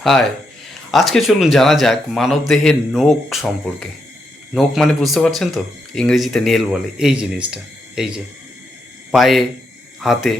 High, আজকে চলুন জানা যাক মানবদেহের নখ সম্পর্কে। নখ মানে বুঝতে পারছেন তো? ইংরেজিতে নেল বলে এই জিনিসটা। এই যে পায়ে, হাতে।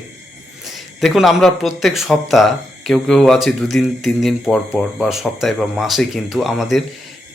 দেখুন, আমরা প্রত্যেক সপ্তাহ কেউ কেউ আছে 2 দিন 3 দিন পর পর বা সপ্তাহে বা মাসে কিন্তু আমাদের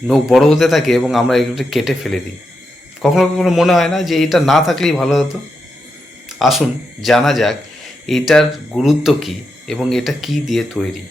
নখ বড় হতে থাকে এবং আমরা এগুলো কেটে ফেলে দিই। কখনো কখনো মনে হয় না যে এটা না থাকলেই ভালো হতো? আসুন জানা যাক এটার গুরুত্ব কী এবং এটা কী দিয়ে তৈরি।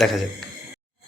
দেখা যাক।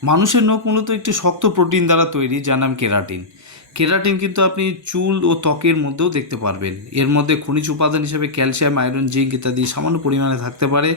মানুষের নখ মূলত একটি শক্ত প্রোটিন দ্বারা তৈরি, যার নাম কেরাটিন। কেরাটিন কিন্তু আপনি চুল ও ত্বকের মধ্যেও দেখতে পারবেন। এর মধ্যে খনিজ উপাদান হিসেবে ক্যালসিয়াম, আয়রন, জিঙ্ক ইত্যাদি সামান্য পরিমাণে থাকতে পারে।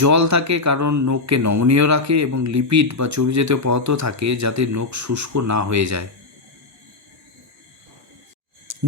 জল থাকে কারণ নখকে নমনীয় রাখে, এবং লিপিড বা চর্বি জাতীয় পদার্থ থাকে যাতে নখ শুষ্ক না হয়ে যায়।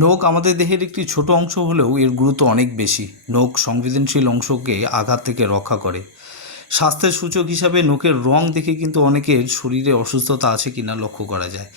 নখ আমাদের দেহের একটি ছোট অংশ হলেও এর গুরুত্ব অনেক বেশি। নখ সংবেদনশীল অংশকে আঘাত থেকে রক্ষা করে। স্বাস্থ্যের সূচক হিসাবে নখের রং দেখে কিন্তু অনেকের শরীরে অসুস্থতা আছে কিনা লক্ষ্য করা যায়।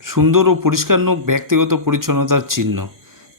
সুন্দর ও পরিষ্কার নখ ব্যক্তিগত পরিচ্ছন্নতার চিহ্ন।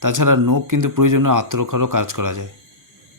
তাছাড়া নখ কিন্তু প্রয়োজনীয় আত্মরক্ষারও কাজ করা যায়।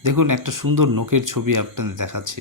দেখুন, একটা সুন্দর নখের ছবি আপনাদের দেখাচ্ছি।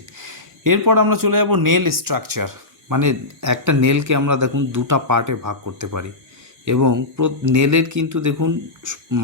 এরপর আমরা চলে যাব নেল স্ট্রাকচার। মানে একটা নেলকে আমরা দেখুন 2টা পার্টে ভাগ করতে পারি, এবং নেলের কিন্তু দেখুন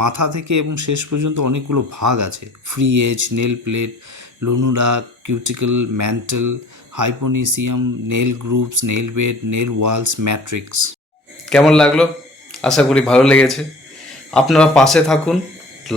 মাথা থেকে এবং শেষ পর্যন্ত অনেকগুলো ভাগ আছে। Free edge, nail plate, lunula, cuticle, mantle, hyponychium, nail grooves, nail bed, nail walls, matrix. কেমন লাগলো? আশা করি ভালো লেগেছে। আপনারা পাশে থাকুন,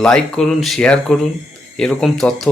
লাইক করুন, শেয়ার করুন। এরকম তথ্য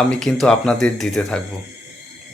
আমি কিন্তু আপনাদের দিতে থাকবো।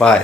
বাই।